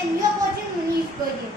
and you are watching Muni's Version.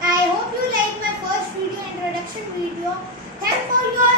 I hope you like my first video, introduction video. Thanks for your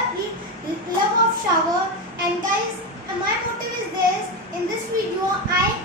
love of shower. And guys, my motive is this. In this video, I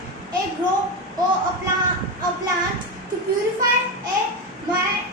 grow a plant to purify my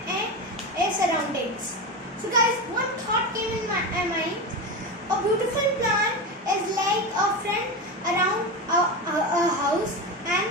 surroundings. So guys, one thought came in my mind. A beautiful plant is like a friend around a house, and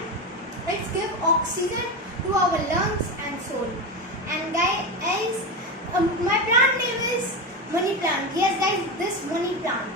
it gives oxygen to our lungs and soul. And guys, my plant name is money plant. Yes guys, this money plant.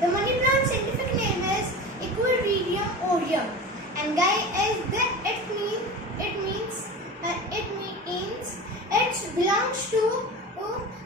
The money plant scientific name is Equilibrium aureum. And guys, it belongs to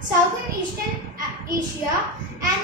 Southern Eastern Asia, and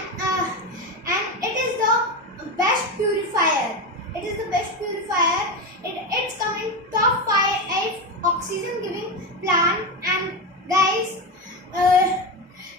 it is the best purifier. It is the best purifier. It's coming top 5 oxygen giving plant. And guys,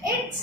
it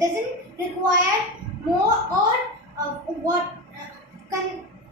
doesn't require more or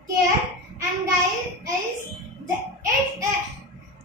care. And guys,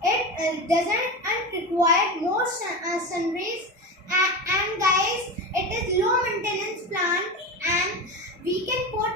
it doesn't require more sun rays. And guys, it is low maintenance plant, and we can put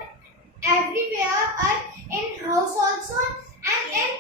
everywhere, in house also and in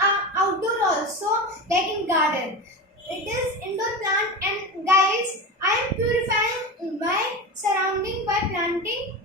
outdoor also, like in garden. It is indoor plant. And guys, I am purifying my surrounding by planting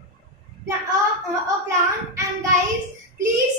a plant. And guys, please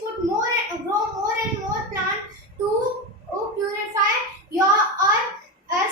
grow more and more plant to purify your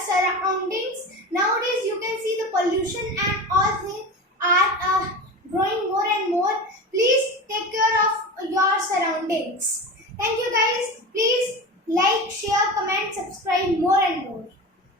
surroundings. Nowadays you can see the pollution and all things are growing more and more. Please take care of your surroundings. Thank you guys. Please like, share, comment, subscribe more and more.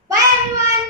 Bye everyone.